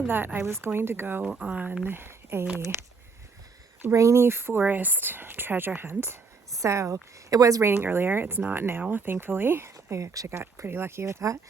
decided that I was going to go on a rainy forest treasure hunt. So it was raining earlier. It's not now, thankfully. I actually got pretty lucky with that.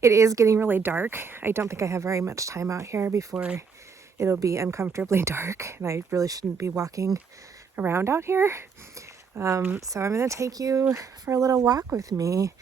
It is getting really dark. I don't think I have very much time out here before it'll be uncomfortably dark, and I really shouldn't be walking around out here. So I'm going to take you for a little walk with me,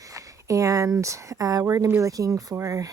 and we're going to be looking for,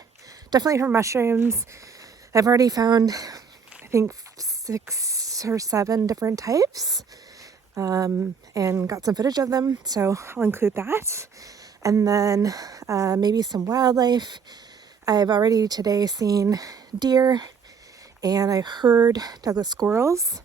definitely for mushrooms. I've already found, I think, 6 or 7 different types, and got some footage of them, so I'll include that. And then maybe some wildlife. I've already today seen deer, and I heard Douglas squirrels,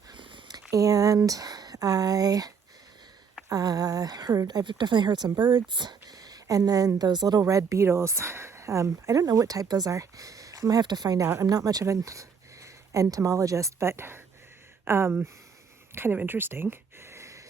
and I've definitely heard some birds, and then those little red beetles. I don't know what type those are. I might have to find out. I'm not much of an entomologist, but kind of interesting.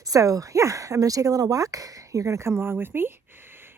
So yeah, I'm going to take a little walk. You're going to come along with me,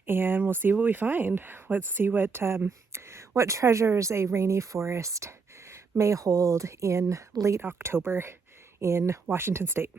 and we'll see what we find. Let's see what treasures a rainy forest may hold in late October in Washington State.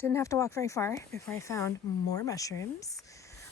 Didn't have to walk very far before I found more mushrooms.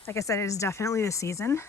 Like I said, it is definitely the season.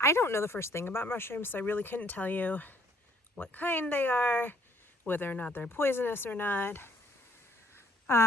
I don't know the first thing about mushrooms, so I really couldn't tell you what kind they are, whether or not they're poisonous or not.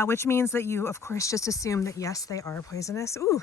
Which means that you, of course, just assume that yes, they are poisonous. Ooh,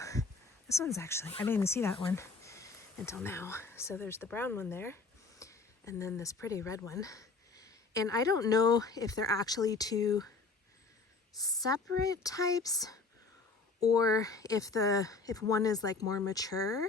this one's actually, I didn't even see that one until now. So there's the brown one there, and then this pretty red one. And I don't know if they're actually two separate types or if one is like more mature,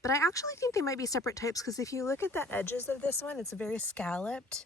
but I actually think they might be separate types, because if you look at the edges of this one, it's very scalloped,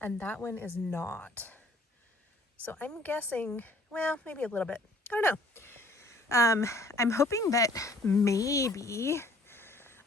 and that one is not. So I'm guessing, well, maybe a little bit, I don't know. I'm hoping that maybe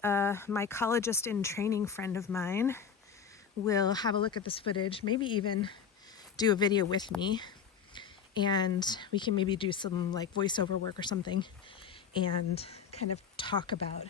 my ecologist in training friend of mine will have a look at this footage, maybe even do a video with me, and we can maybe do some like voiceover work or something and kind of talk about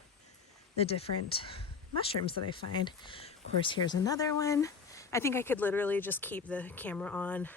the different mushrooms that I find. Of course, here's another one. I think I could literally just keep the camera on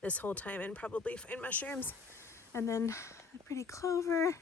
this whole time and probably find mushrooms. And then a pretty clover.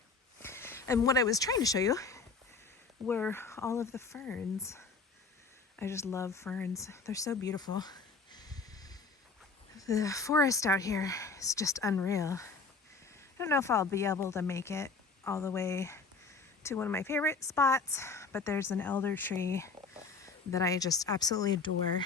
And what I was trying to show you were all of the ferns. I just love ferns. They're so beautiful. The forest out here is just unreal. I don't know if I'll be able to make it all the way to one of my favorite spots, but there's an elder tree that I just absolutely adore.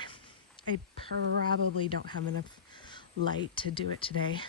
I probably don't have enough light to do it today,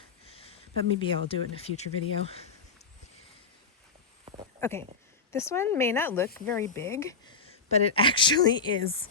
but maybe I'll do it in a future video. Okay, this one may not look very big, but it actually is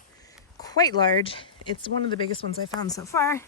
quite large. It's one of the biggest ones I found so far.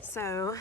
So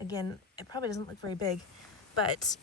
again, it probably doesn't look very big, but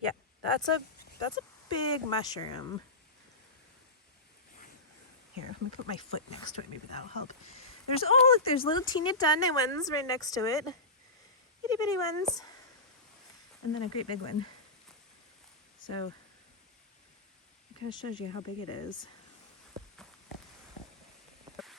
yeah, that's a big mushroom. Here, let me put my foot next to it, maybe that'll help. There's, oh look, there's little teeny tiny ones right next to it. Itty bitty ones. And then a great big one. So it kind of shows you how big it is.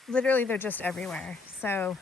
Literally, they're just everywhere. So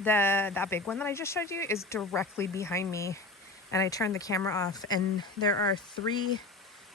that big one that I just showed you is directly behind me, and I turned the camera off, and there are 3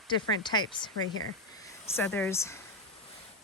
different types right here. So there's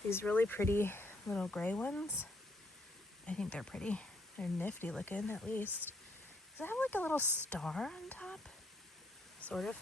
these really pretty little gray ones. I think they're pretty. They're nifty looking, at least. Does that have like a little star on top? Sort of.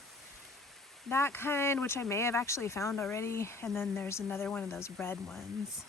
That kind, which I may have actually found already, and then there's another one of those red ones.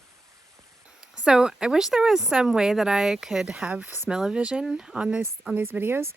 So I wish there was some way that I could have smell-o-vision on these videos.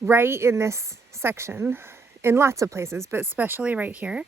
Right in this section, in lots of places, but especially right here,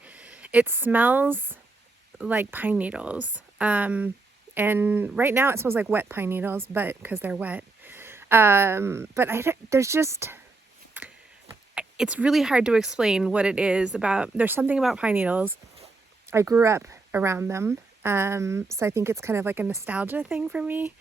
it smells like pine needles. And right now it smells like wet pine needles, but because they're wet. But there's just, it's really hard to explain what it is about. There's something about pine needles. I grew up around them. So I think it's kind of like a nostalgia thing for me.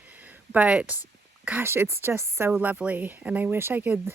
But gosh, it's just so lovely. And I wish I could,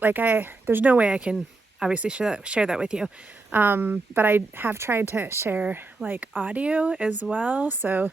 there's no way I can obviously share that with you. But I have tried to share like audio as well. So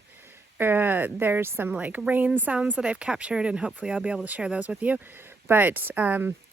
there's some like rain sounds that I've captured, and hopefully I'll be able to share those with you. But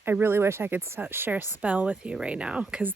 I really wish I could share spell with you right now, because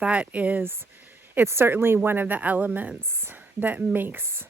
it's certainly one of the elements that makes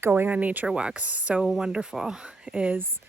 going on nature walks so wonderful, is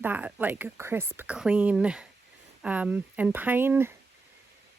that like crisp, clean, and pine.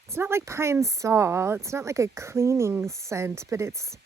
It's not like pine sol. It's not like a cleaning scent, but it's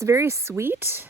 very sweet.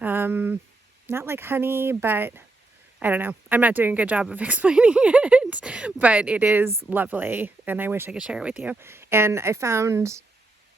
Not like honey, but I don't know. I'm not doing a good job of explaining it, but it is lovely, and I wish I could share it with you. And I found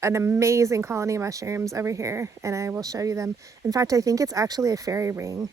an amazing colony of mushrooms over here, and I will show you them. In fact, I think it's actually a fairy ring.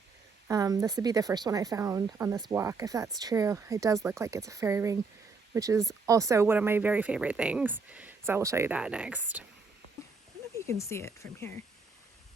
This would be the first one I found on this walk, if that's true. It does look like it's a fairy ring, which is also one of my very favorite things. So I will show you that next. I don't know if you can see it from here.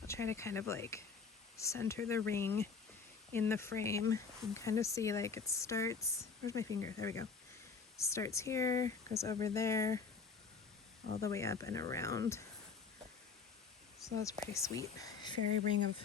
I'll try to kind of like center the ring in the frame. You can kind of see like it starts, where's my finger? There we go. Starts here, goes over there, all the way up and around. So that's pretty sweet. Fairy ring of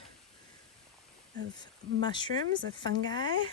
mushrooms, of fungi.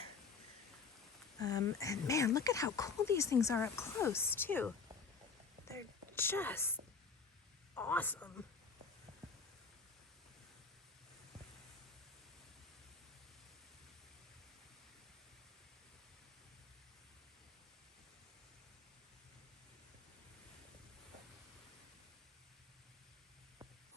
And man, look at how cool these things are up close too. They're just awesome.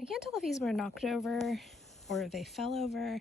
I can't tell if these were knocked over or if they fell over, or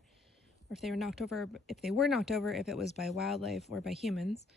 if they were knocked over, if it was by wildlife or by humans.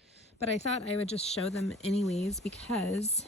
But I thought I would just show them anyways, because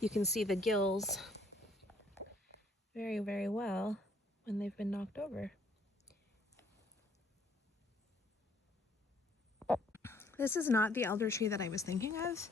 you can see the gills very, very well when they've been knocked over. This is not the elder tree that I was thinking of,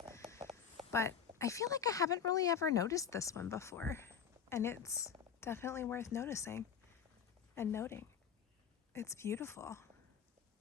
but I feel like I haven't really ever noticed this one before, and it's definitely worth noticing and noting. It's beautiful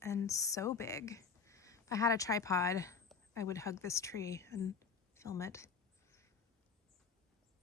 and so big. If I had a tripod, I would hug this tree and film it.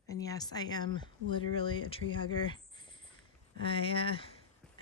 And yes, I am literally a tree hugger. I'm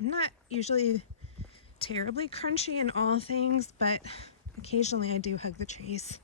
not usually terribly crunchy in all things, but occasionally I do hug the trees.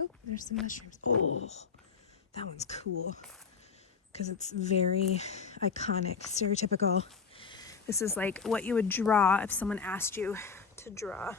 Oh, there's some mushrooms. Oh, that one's cool because it's very iconic, stereotypical. This is like what you would draw if someone asked you to draw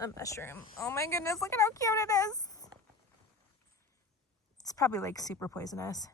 a mushroom. Oh my goodness, look at how cute it is. It's probably like super poisonous.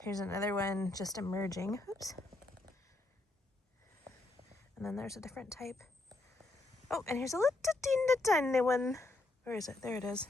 Here's another one just emerging. Oops. And then there's a different type. Oh, and here's a little teeny tiny one. Where is it? There it is.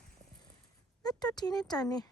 Little teeny tiny.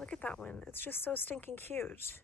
Look at that one. It's just so stinking cute.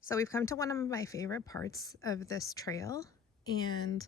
So we've come to one of my favorite parts of this trail, and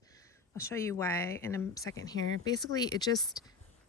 I'll show you why in a second here. Basically, it just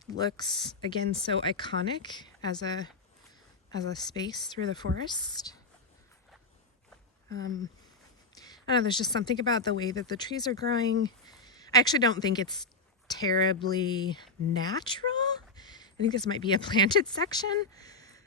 looks, again, so iconic as a space through the forest. I don't know, there's just something about the way that the trees are growing. I actually don't think it's terribly natural. I think this might be a planted section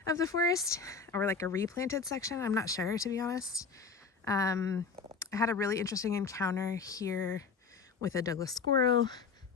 of the forest, or like a replanted section. I'm not sure, to be honest. I had a really interesting encounter here with a Douglas squirrel.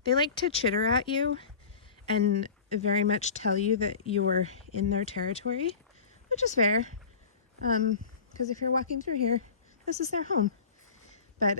They like to chitter at you and very much tell you that you're in their territory, which is fair, because if you're walking through here, this is their home. But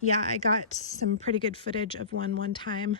yeah, I got some pretty good footage of one time.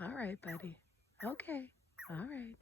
All right, buddy. Okay. All right.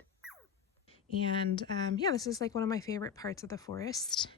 And yeah, this is like one of my favorite parts of the forest.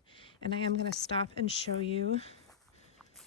And I am going to stop and show you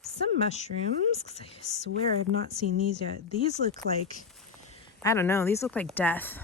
some mushrooms, because I swear I've not seen these yet. These look like, I don't know, these look like death.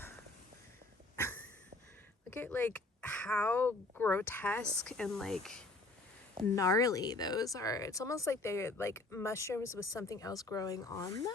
Look at like how grotesque and like gnarly those are. It's almost like they're like mushrooms with something else growing on them,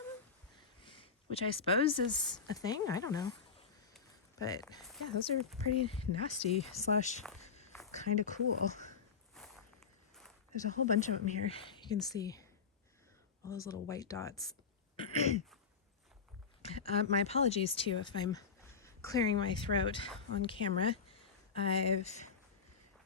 which I suppose is a thing. I don't know. But yeah, those are pretty nasty slash kind of cool. There's a whole bunch of them here. You can see all those little white dots. My apologies too if I'm clearing my throat on camera. I've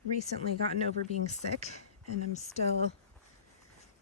recently gotten over being sick and I'm still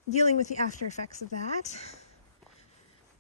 dealing with the after effects of that.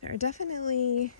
There are definitely,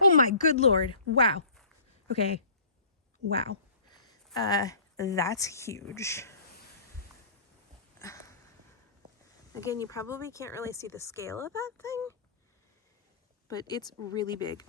oh my good lord, wow. Okay, wow. That's huge. Again, you probably can't really see the scale of that thing, but it's really big.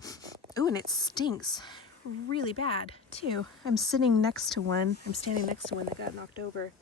Oh, and it stinks really bad too. I'm standing next to one that got knocked over.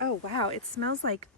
Oh wow, it smells like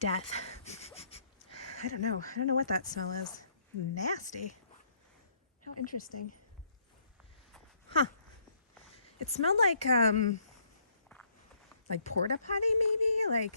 death. I don't know what that smell is. Nasty. How interesting. Huh. It smelled like porta potty maybe,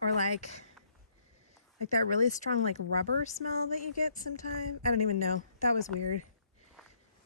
or like that really strong like rubber smell that you get sometimes. I don't even know. That was weird.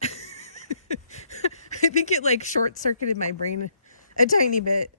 I think it like short-circuited my brain a tiny bit.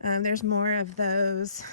There's more of those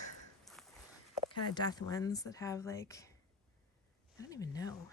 kind of death ones that have like, I don't even know.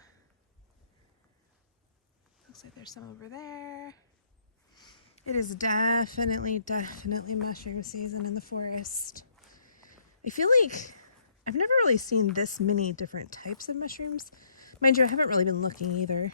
Looks like there's some over there. It is definitely mushroom season in the forest. I feel like I've never really seen this many different types of mushrooms. Mind you, I haven't really been looking either.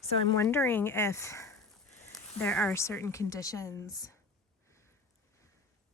So I'm wondering if there are certain conditions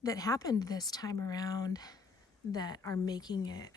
that happened this time around that are making it,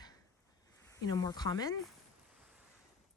more common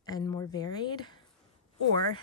and more varied, or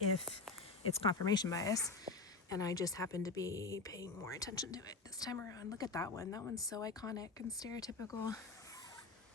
if it's confirmation bias and I just happen to be paying more attention to it this time around. Look at that one. That one's so iconic and stereotypical.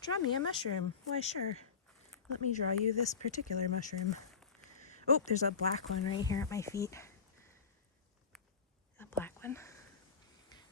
Draw me a mushroom. Why, sure. Let me draw you this particular mushroom. Oh, there's a black one right here at my feet. A black one.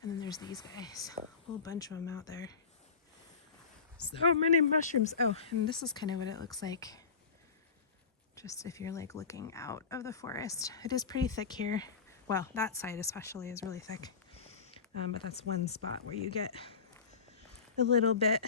And then there's these guys. A whole bunch of them out there. So many mushrooms. Oh, and this is kind of what it looks like. Just if you're like looking out of the forest. It is pretty thick here. Well, that side especially is really thick. But that's one spot where you get a little bit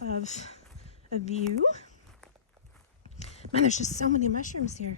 of a view. Man, there's just so many mushrooms here.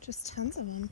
Just tons of them.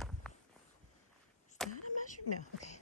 Is that a mushroom? No, okay.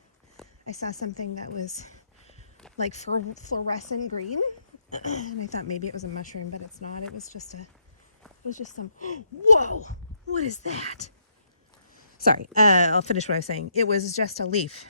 I saw something that was like fluorescent green. And I thought maybe it was a mushroom, but it's not. It was just some, whoa, what is that? Sorry, I'll finish what I was saying. It was just a leaf.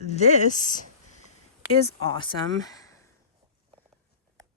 This is awesome.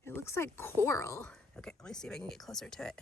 It looks like coral. Okay, let me see if I can get closer to it.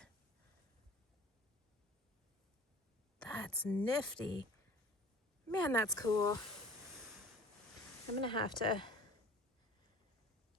That's nifty. Man, that's cool. I'm gonna have to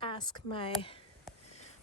ask my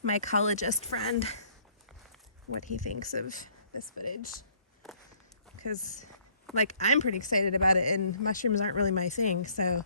ecologist friend what he thinks of this footage, because like I'm pretty excited about it and mushrooms aren't really my thing, so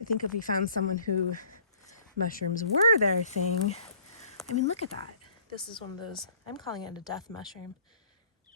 I think if we found someone who mushrooms were their thing, I mean, look at that. This is one of those, I'm calling it a death mushroom.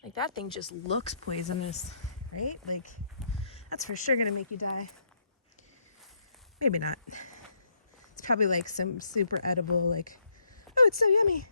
Like that thing just looks poisonous, right? Like that's for sure gonna make you die. Maybe not. It's probably like some super edible, like, oh, it's so yummy.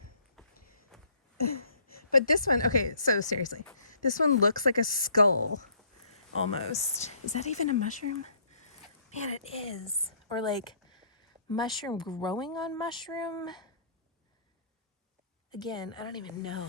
But this one, okay, so seriously, this one looks like a skull almost. Is that even a mushroom? Man, it is. Or like mushroom growing on mushroom. Again, I don't even know.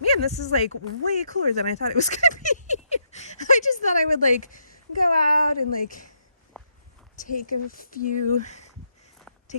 Man, this is like way cooler than I thought it was gonna be. I just thought I would like go out and like take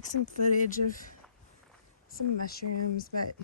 some footage of some mushrooms, but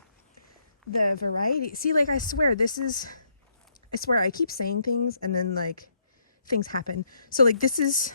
the variety. See, like, I swear I keep saying things and then like things happen. So like this is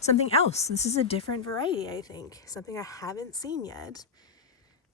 something else. This is a different variety, I think. Something I haven't seen yet.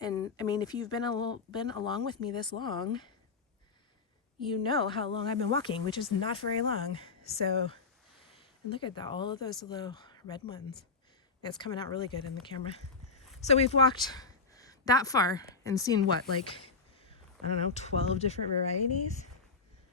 And I mean, if you've been along with me this long, you know how long I've been walking, which is not very long. So, and look at that, all of those little red ones. It's coming out really good in the camera. So we've walked that far and seen what, like, I don't know, 12 different varieties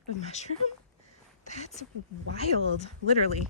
of mushroom? That's wild, literally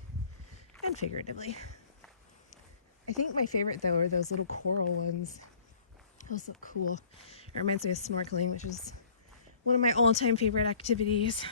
and figuratively. I think my favorite though are those little coral ones. Those look cool. It reminds me of snorkeling, which is one of my all-time favorite activities.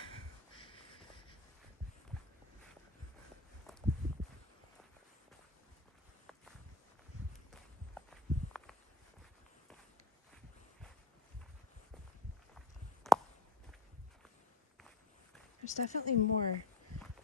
There's definitely more.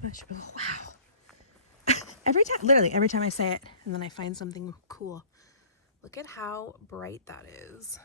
Oh, wow. Literally every time I say it and then I find something cool. Look at how bright that is.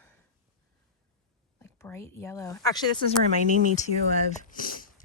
Like bright yellow. Actually, this is reminding me too of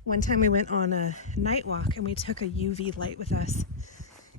one time we went on a night walk and we took a UV light with us.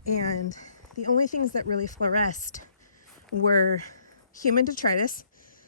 And the only things that really fluoresced were human detritus.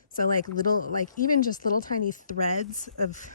So like little, like even just little tiny threads of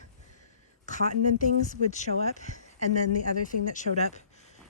cotton and things would show up. And then the other thing that showed up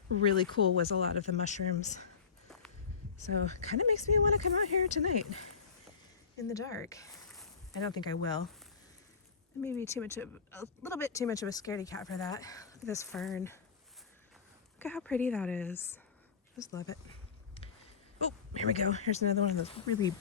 really cool was a lot of the mushrooms. So kind of makes me want to come out here tonight in the dark. I don't think I will. Maybe a little bit too much of a scaredy cat for that. Look at this fern. Look at how pretty that is. Just love it. Oh, here we go. Here's another one of those really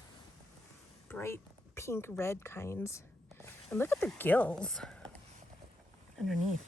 bright pink red kinds. And look at the gills underneath.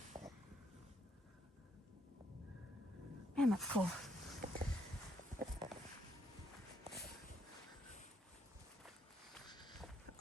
Man, that's cool.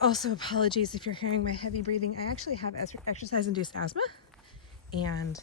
Also, apologies if you're hearing my heavy breathing. I actually have exercise-induced asthma, and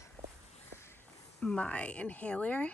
my inhaler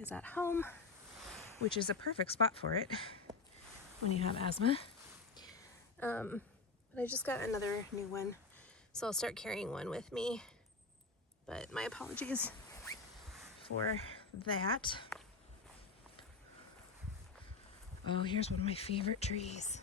is at home, which is a perfect spot for it when you have asthma. But I just got another new one, so I'll start carrying one with me. But my apologies for that. Oh, here's one of my favorite trees.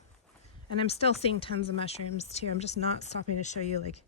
And I'm still seeing tons of mushrooms too. I'm just not stopping to show you like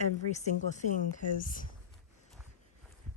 every single thing because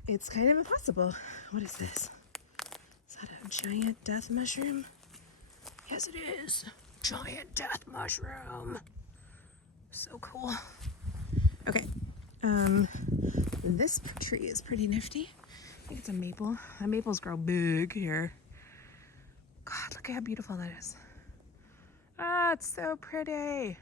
it's kind of impossible. What is this? Is that a giant death mushroom? Yes, it is. Giant death mushroom. So cool. Okay. This tree is pretty nifty. I think it's a maple. The maples grow big here. God, look at how beautiful that is. Ah, it's so pretty.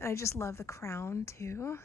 And I just love the crown too.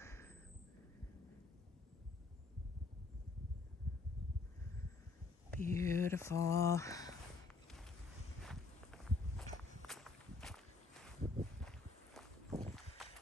Beautiful.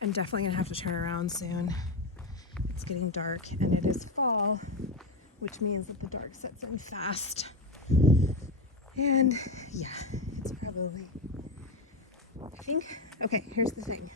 I'm definitely gonna have to turn around soon. It's getting dark and it is fall, which means that the dark sets in fast. And yeah, it's probably, I think, okay, here's the thing.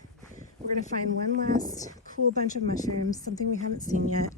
We're gonna find one last cool bunch of mushrooms, something we haven't seen yet,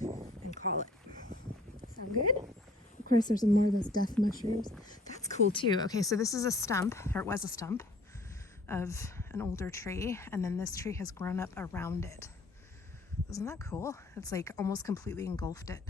and call it. Sound good? Of course, there's more of those death mushrooms. That's cool too. Okay, so this is a stump, or it was a stump, of an older tree, and then this tree has grown up around it. Isn't that cool? It's like almost completely engulfed it.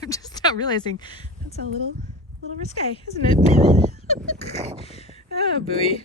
I'm just not realizing that's a little risque, isn't it? Oh, buoy.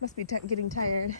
Must be getting tired.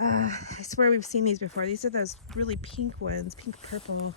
I swear we've seen these before. These are those really pink ones, pink purple.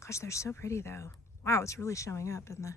Gosh, they're so pretty though. Wow, it's really showing up in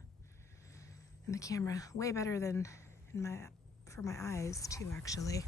the camera. Way better than for my eyes too, actually,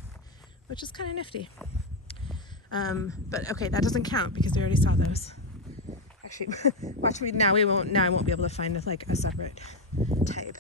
which is kind of nifty. But okay, that doesn't count because we already saw those. Actually, watch me now. I won't be able to find like a separate type.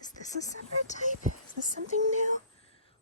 Is this a separate type? Is this something new?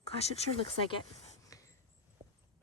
Gosh, it sure looks like it.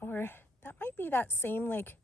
Or that might be that same like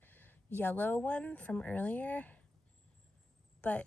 yellow one from earlier. But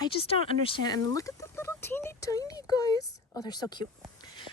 I just don't understand. And look at the little teeny tiny guys. Oh, they're so cute.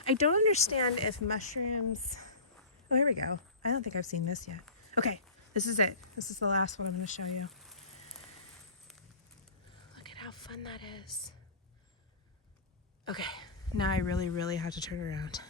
I don't understand if mushrooms... Oh, here we go. I don't think I've seen this yet. Okay, this is it. This is the last one I'm going to show you. Look at how fun that is. Okay, now I really, really have to turn around.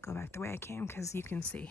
Go back the way I came because you can see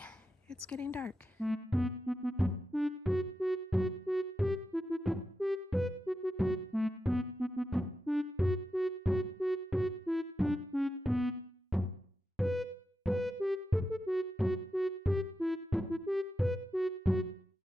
it's getting dark.